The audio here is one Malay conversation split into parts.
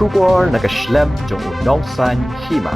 Shubor nakaslem jong unongsan hima.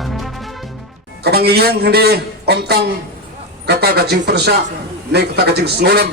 Kamangiyang hindi omtang kata kajing persa ni kata kajing sengulam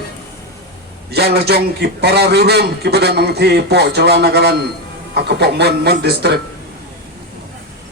yang lejong ki para rirum ki badan ang ti po jalana galan akapo mon district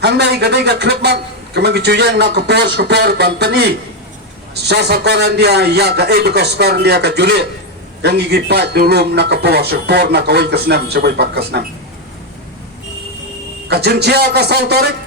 handai gadai ka kripmat kamagi chuyang na kapor bantani sa sakaran dia ya ka because karan dia ka juli yang gigipat dulum na kapor na kawai kasnam sabay pakasnam kajincia ka sautorik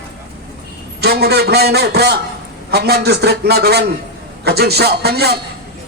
jong udah benai na upra Hamwan district Nagawan kajin syak panyak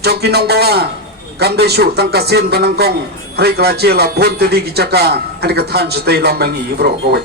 jong kinong bawa kamdai syuk tangkasin panangkong hari kelacila pun tadi gicaka hari ketahan setai lambangi bro kawai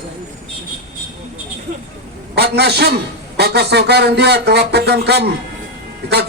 bat ngasim baka sokaran dia kelapet dan kam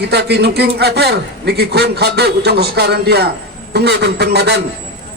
kita kinungking ater niki kun kado jong sokaran dia tunggu dan penmadan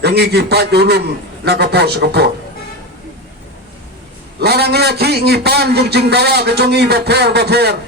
yang iki pat ulum nakapor sekapor larang laki ngipan jeng jinggawa kejongi baper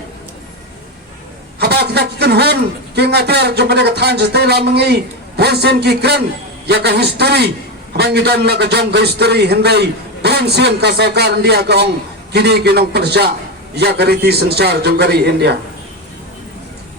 haba kita kikan hun king ater jom mereka tan setai lamangi bonsen kikan ya ka history haba ngidan la ka jong ka history hendai bonsen ka sakaran dia ka ong kini kinong persya ya ka riti sensar jong kari India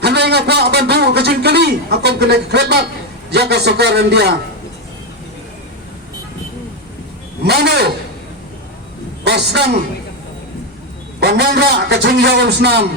hendai ngapa bandu ka jingkali akong kena krebat ya ka sakaran dia mano basdang pamandra kacung yawan senam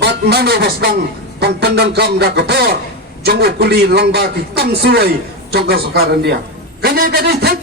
bat mano basdang pangpandang kam da kapor jong ukuli langba ki tam suai jong kasakaran dia kanya tek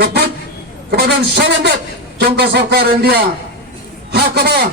kaput kebadan salandat jong kasakaran dia hakaba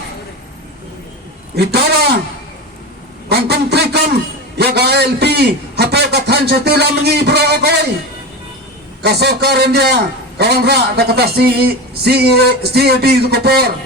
itawa pangpangtrikam ya ka LP hapay kathan setila mengi bro akoy kasakaran dia kawan ra da kata CAB itu kapor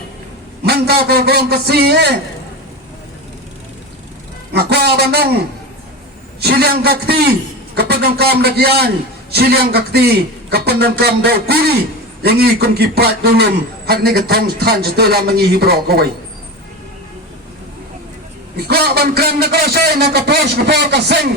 manta ko gong kasi ngakwa bandang siliang kakti kapadang kam lagian siliang kakti kapadang kam daw kuri yang ikon kipat dulum hak ni katong tan setela mengi hibro kawai ikwa ban kam na kasay na kapor kaseng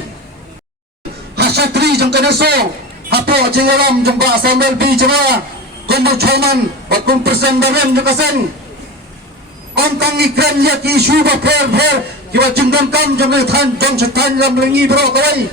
hasatri jong kanaso hapo jingalam jumpa sambil bicara kumbu choman bakun persen barem jakasen ontang ikran ya ki isu ba per kiwa jingdan kam jomel than jong setan lam lengi bro kawai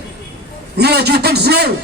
nia jupan sel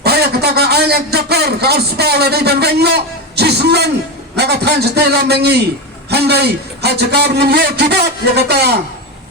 baya kataka ayak jakar ka aspala dai dan wengo sisman naka than setan lam lengi handai hajakar mulyo jubat ya kata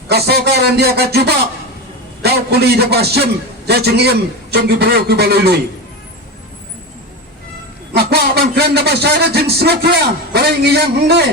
kasokaran dia ka jubak dau kuli da basyem ya jengim jong gibro ki balului ngakwa bang kran da basyara jeng smokya balai ngiyang hende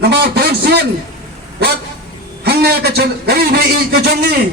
nama bonsin wat hande ka gari nei ka jongi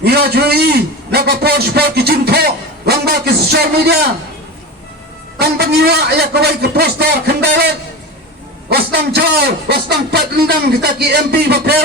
niya jui na ka post ki jingtho langba ki social media tang pangiwa ya kawai ki poster khandawat wastam chal wastam patlindang kita ki MP ba per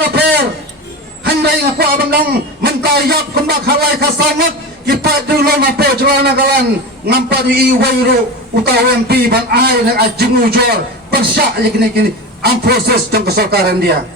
handai ngakwa bang dong mentayap kumbak halai kasamat kipat dulu mapo celana kalan ngampari iwairu utaw MP bang ay nang ajingu jor persya kini ang proses ng kasakaran dia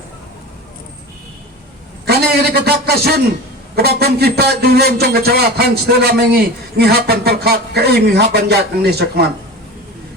kani kadak kasun kabapon kipat dulu jong kecalatan setelah mengi ngihapan perkat kai ngihapan jat ni sakman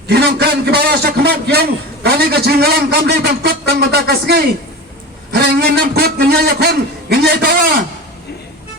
ginongkan kibawa sakman yang kani kacinggalang kamli bangkut kang matakasngi haringin namput nganyayakon nganyay tawa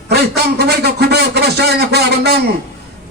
haritang kawai ka kubur kabasya nga kwa bandang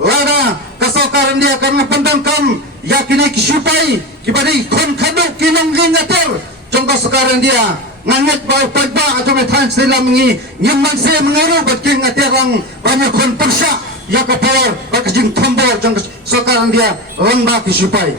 lada kasakaran dia karena pandang kam yakini kisupay kibadi kon kaduk kinong lingater jong kasakaran dia nganget ba pagba atau metan sila mengi nyimman se mengaru baking aterang banyak kon persya ya kapor bakajing tombor jong kasakaran dia lamba kisupay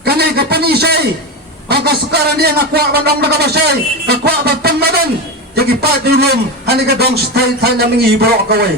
kanay kapanisay maka sekarang dia ngakwa bandang nakabasay ngakwa batang badan jadi padulum hani ka dong stay tanya mengi bro kawai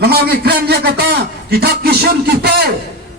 namang ikran dia kata kita kisun kipal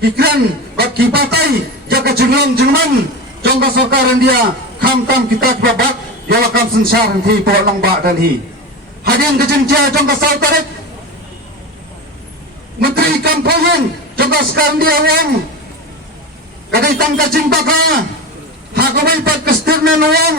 ikran bak kipatai jaga jenglong jengman jong kasakaran dia kamtam kita babak ya wakam sensar nanti po lang ba dan hi hadian kejenja jong kasautarek menteri kampoyen jong kasakaran dia wang kadai tangka cimpaka hakawai pat kestirna nuang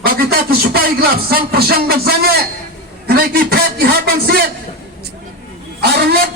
bagi kita supaya gelap sang persyang bersama naiki pet ihapan siat arnat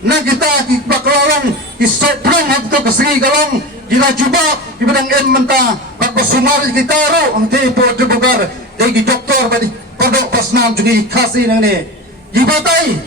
na kita bakalawang isoprang hagto kasigi galong ginajubak ibadang menta pagpasumar gitaro ang tipo de bugar dagi doktor badi padok pasnam jugi kasi nang ni gibatay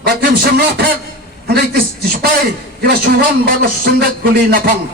bakim semlapat hendak dispai ginasuhan balas sundat kuli napang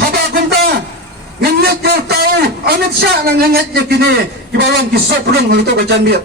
haba kunta nginget yo tahu amit sya nang nginget yo kini gibalang gisoprang hagto kajanbiat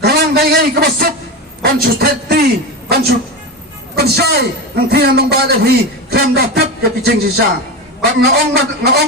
kalang gay kabasuk bansu teti bansu pensai nang tiang nang balik hi krem dapat ke picing sisa bak ngaong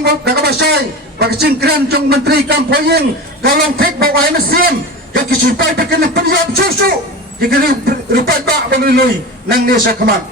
dak kabasai bak cing krem jong menteri kampoyeng galong tek bawa mesin ke kisipai pekan periap susu dikali rupai bak balului nang desa kemat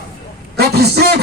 tapi siap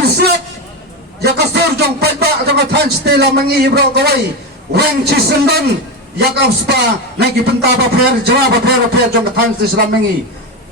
ya kasur jong pai bak jong tan stela mangi bro kawai weng cisendon ya kapspa nagi pentaba per jawab per jong tan stela mangi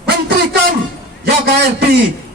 menteri kam ya KLP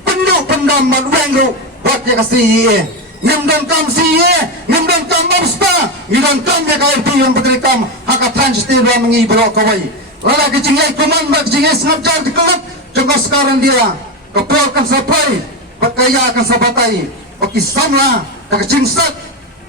penduk pendam madwengru buat ya kasih ngam kam siye ngam kam kapspa ngam kam ya KLP yang menteri kam haka tan stela mangi bro kawai lala kecingai kuman bak kecingai sengajar dikeluk jong sekarang dia kepolkan sapai berkaya akan sabatai pakisamlah kecing sat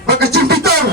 kecing pitar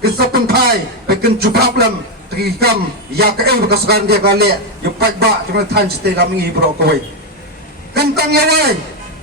kesapen pai pekan problem terikam ya ke berkasukan dia kali yupat bak cuma tan stay dalam mengi bro koi kentang ya wai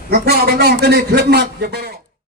ngakwa bandang kini klemat ya bro